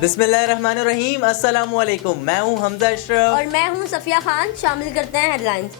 بسم اللہ الرحمن الرحیم، السلام علیکم۔ میں ہوں حمزہ اشرف اور میں ہوں صفیہ خان۔ شامل کرتے ہیں ہیڈ لائنز۔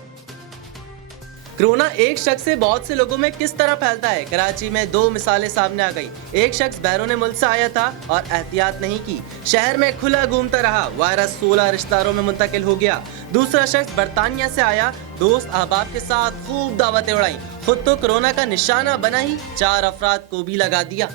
کرونا ایک شخص سے بہت سے لوگوں میں کس طرح پھیلتا ہے؟ کراچی میں 2 مثالیں سامنے آ گئیں۔ ایک شخص بیرون ملک سے آیا تھا اور احتیاط نہیں کی، شہر میں کھلا گھومتا رہا، وائرس 16 رشتہ داروں میں منتقل ہو گیا۔ دوسرا شخص برطانیہ سے آیا، دوست احباب کے ساتھ خوب دعوتیں اڑائیں، خود تو کرونا کا نشانہ بنا ہی 4 افراد کو بھی لگا دیا۔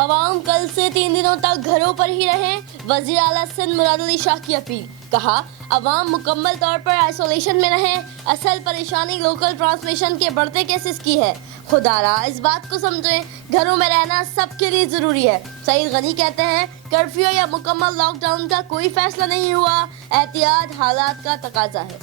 عوام کل سے 3 دنوں تک گھروں پر ہی رہیں، وزیر اعلیٰ سندھ مراد علی شاہ کی اپیل۔ کہا عوام مکمل طور پر آئسولیشن میں رہیں، اصل پریشانی لوکل ٹرانسمیشن کے بڑھتے کیسز کی ہے، خدا را اس بات کو سمجھیں، گھروں میں رہنا سب کے لیے ضروری ہے۔ سعید غنی کہتے ہیں کرفیو یا مکمل لاک ڈاؤن کا کوئی فیصلہ نہیں ہوا، احتیاط حالات کا تقاضا ہے۔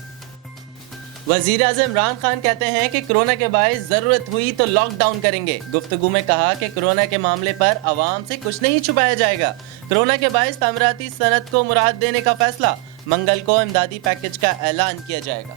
وزیر اعظم عمران خان کہتے ہیں کہ کرونا کے باعث ضرورت ہوئی تو لاک ڈاؤن کریں گے۔ گفتگو میں کہا کہ کرونا کے معاملے پر عوام سے کچھ نہیں چھپایا جائے گا۔ کرونا کے باعث تعمیراتی صنعت کو مراحت دینے کا فیصلہ، منگل کو امدادی پیکج کا اعلان کیا جائے گا۔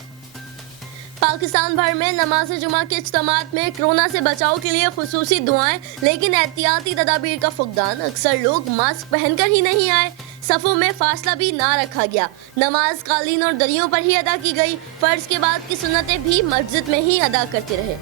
پاکستان بھر میں نماز جمعہ کے اجتماعات میں کرونا سے بچاؤ کے لیے خصوصی دعائیں، لیکن احتیاطی تدابیر کا فقدان۔ اکثر لوگ ماسک پہن کر ہی نہیں آئے، صفوں میں فاصلہ بھی نہ رکھا گیا، نماز قالین اور دریوں پر ہی ادا کی گئی، فرض کے بعد کی سنتیں بھی مسجد میں ہی ادا کرتے رہے۔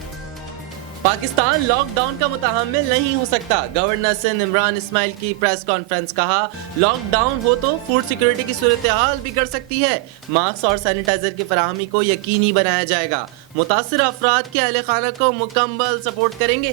پاکستان لاک ڈاؤن کا متحمل نہیں ہو سکتا، گورنر سندھ عمران اسماعیل کی پریس کانفرنس۔ کہا لاک ڈاؤن ہو تو فوڈ سیکورٹی کی صورتحال بگڑ سکتی ہے، ماسک اور سینیٹائزر کی فراہمی کو یقینی بنایا جائے گا، متاثرہ افراد کے اہل خانہ کو مکمل سپورٹ کریں گے۔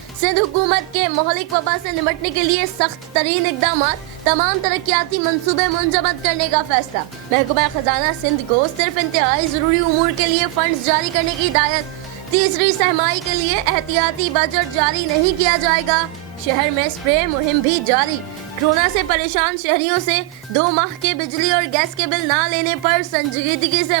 سندھ حکومت کے مہلک وبا سے نمٹنے کے لیے سخت ترین اقدامات، تمام ترقیاتی منصوبے منجمد کرنے کا فیصلہ۔ محکمہ خزانہ سندھ کو صرف انتہائی ضروری امور کے لیے فنڈز جاری کرنے کی ہدایت۔ تیسری سہمائی کے لیے احتیاطی بجٹ جاری نہیں کیا جائے گا، شہر میں اسپرے مہم بھی جاری۔ کرونا سے پریشان شہریوں سے 2 ماہ کے بجلی اور گیس کے بل نہ لینے پر سنجیدگی سے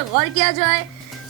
غور کیا جائے،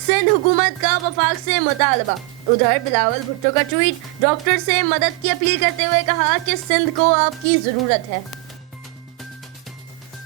سندھ حکومت کا وفاق سے مطالبہ۔ ادھر بلاول بھٹو کا ٹویٹ، ڈاکٹر سے مدد کی اپیل کرتے ہوئے کہا کہ سندھ کو آپ کی ضرورت ہے۔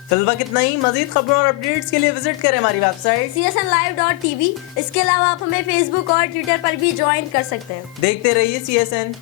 فی الوقت اتنا ہی، مزید خبروں اور اپڈیٹس کے لیے وزٹ کریں ہماری ویب سائٹ csnlive.tv۔ اس کے علاوہ آپ ہمیں فیس بک اور ٹویٹر پر بھی جوائن کر سکتے ہیں۔ دیکھتے رہیے CSN۔